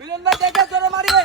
মিলন ভাই দেখে জোরে মারিয়ে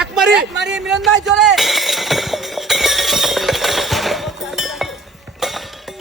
এক মারি মারিয়ে মিলন ভাই জোরে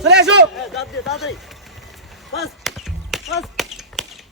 চলে আসো তাড়াতাড়ি বাস বাস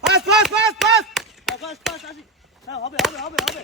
ফাস্ট ফাস্ট ফাস্ট ফাস্ট বাস বাস আসি হ্যাঁ হবে হবে হবে হবে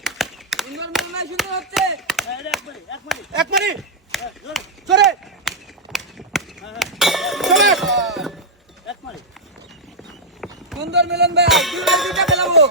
সুন্দর মিলন ভাই সুন্দর হচ্ছে হ্যাঁ এটা এক মিনিট এক মারি হ্যাঁ জোরে সরে হ্যাঁ হ্যাঁ সরে এক মিনিট সুন্দর মিলন ভাই দুইটা খেলাবো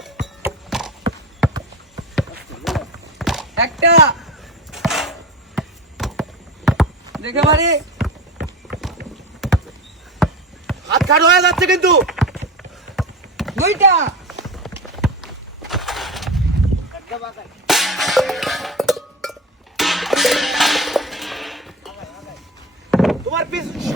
একটা দেখে মারি হাত কাট হয়ে যাচ্ছে কিন্তু দুইটা একটা বাকাই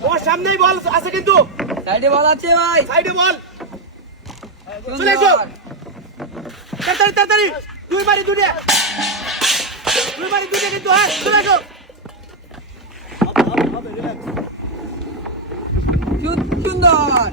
তোমার সামনেই বল আছে কিন্তু সাইডে বল আছে ভাই সাইডে বল সুন্দর। চলে এসো। তাড়াতাড়ি তাড়াতাড়ি দুই মারি দুইটা কিন্তু হ্যাঁ চলে আসো হবে হবে হবে রিল্যাক্স সুন্দর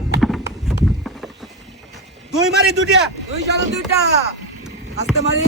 দুই মারি দুইটা দুই চলো দুইটা আস্তে মারি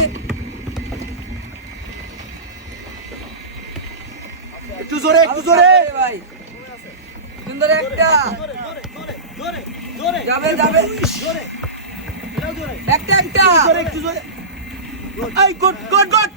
একটু জোরে ভাই সুন্দর একটা জোরে জোরে জোরে জোরে যাবে যাবে জোরে এটাও জোরে একটা একটু জোরে এই গুড গুড গুড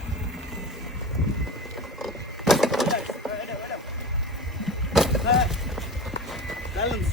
ব্যালেন্স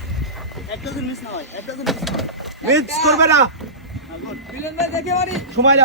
একটা দিন মিস না হয় একটা দিন মিস না হয় মিস করবে না হ্যাঁ গুড মিলন ভাই দেখে মারি সময়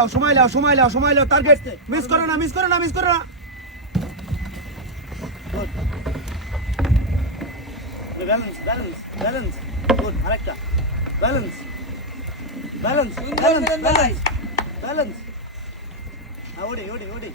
লাও টার্গেট মিস করো না ব্যালেন্স ব্যালেন্স ব্যালেন্স গুড আরেকটা ব্যালেন্স ব্যালেন্স সুন্দর মিলন ভাই ব্যালেন্স হ্যাঁ ওডি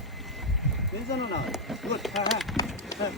মিস জানো না গুড হ্যাঁ হ্যাঁ হ্যাঁ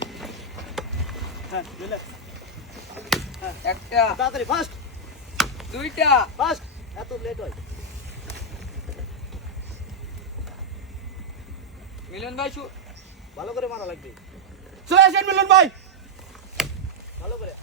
হ্যাঁ রিল্যাক্স একটা তাড়াতাড়ি ফাস্ট দুইটা ফাস্ট এত লেট হয় মিলন ভাই ভালো করে মারা লাগবে চলে আসেন মিলন ভাই ভালো করে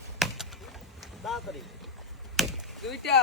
তাড়াতাড়ি দুইটা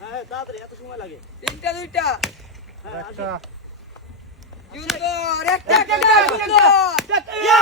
হ্যাঁ হ্যাঁ তাড়াতাড়ি এত সময় লাগে দুইটা হ্যাঁ একটা সুন্দর একটা একটা, সুন্দর ইয়া